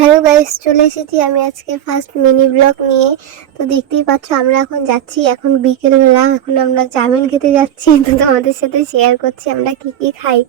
Hello guys, চলে এসেছি আমি আজকে ফার্স্ট মিনি ব্লগ নিয়ে। তো দেখতেই পাচ্ছ আমরা এখন যাচ্ছি, এখন বিকেলবেলা, এখন আমরা চাউমিন খেতে যাচ্ছি। তো তোমাদের সাথে শেয়ার করছি আমরা কি কি খাই।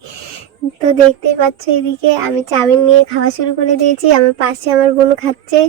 তো দেখতেই পাচ্ছ এদিকে আমি চাউমিন নিয়ে খাওয়া শুরু করে দিয়েছি, আমার পাশে আমার বোন খাচ্ছে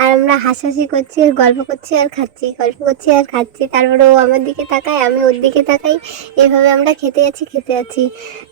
আর আমরা হাসাহাসি করছি আর গল্প করছি আর খাচ্ছি, গল্প করছি আর খাচ্ছি। তারপরে ও আমার দিকে তাকায়, আমি ওর দিকে তাকাই, এভাবে আমরা খেতে আছি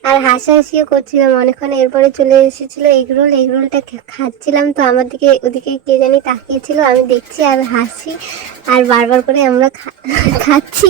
আর হাসাহাসিও করছিলাম অনেকক্ষণ। এরপরে চলে এসেছিলো এগরোলটা খাচ্ছিলাম। তো আমার দিকে ওদিকে কে জানি তাকিয়েছিল, আমি দেখছি আর হাসি আর বারবার করে আমরা খাচ্ছি।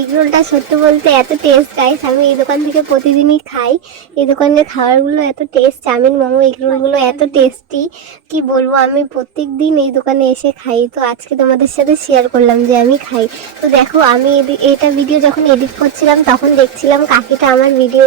এগরোলটা সত্যি বলতে এত টেস্ট গাইস, আমি এই দোকান থেকে প্রতিদিনই খাই। এই দোকানের খাবারগুলো এত টেস্ট, চাউমিন মোমো এগরোলগুলো এত টেস্টি, কি বলবো। আমি প্রত্যেক দিন এই দোকানে এসে খাই, তো আজকে তোমাদের সাথে শেয়ার করলাম যে আমি খাই। তো দেখো আমি এটা ভিডিও যখন এডিট করছিলাম তখন দেখছিলাম কাকিটা আমার ভিডিও,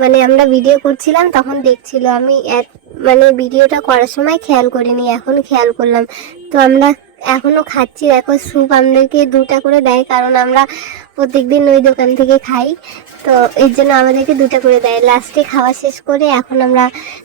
মানে আমরা ভিডিও করছিলাম তখন দেখছিল। আমি মানে ভিডিওটা করার সময় খেয়াল করিনি, এখন খেয়াল করলাম। তো আমরা এখনও খাচ্ছি। দেখো স্যুপ আমাদেরকে 2টা করে দেয়, কারণ আমরা প্রত্যেকদিন ওই দোকান থেকে খাই, তো এর জন্য আমাদেরকে 2টা করে দেয়। লাস্টে খাওয়া শেষ করে এখন আমরা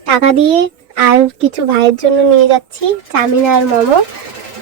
টাকা দিয়ে আর কিছু ভাইয়ের জন্য নিয়ে যাচ্ছি চাউমিন আর মোমো।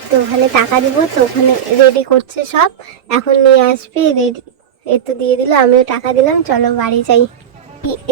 তো ওখানে টাকা দিব, তো ওখানে রেডি করছে সব, এখন নিয়ে আসবে রেডি। এ তো দিয়ে দিল, আমিও টাকা দিলাম, চলো বাড়ি যাই।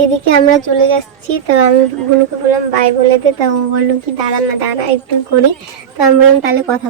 এদিকে আমরা চলে যাচ্ছি। তো আমি বুনুকে বললাম বাই বলে দে, তো ও বললো কি দাঁড়া একটু করি। তো আমি বললাম তাহলে কথা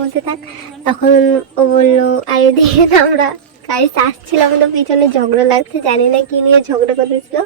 বলতে থাক। তখন ও বললো আর এদিকে আমরা গাড়ি আসছিলাম, তো পিছনে ঝগড়া লাগছে, জানি না কি নিয়ে ঝগড়া করেছিল।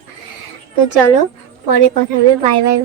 তো চলো পরে কথা হবে, বাই বাই।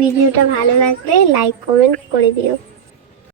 ভিডিওটা ভালো লাগলে লাইক কমেন্ট করে দিও।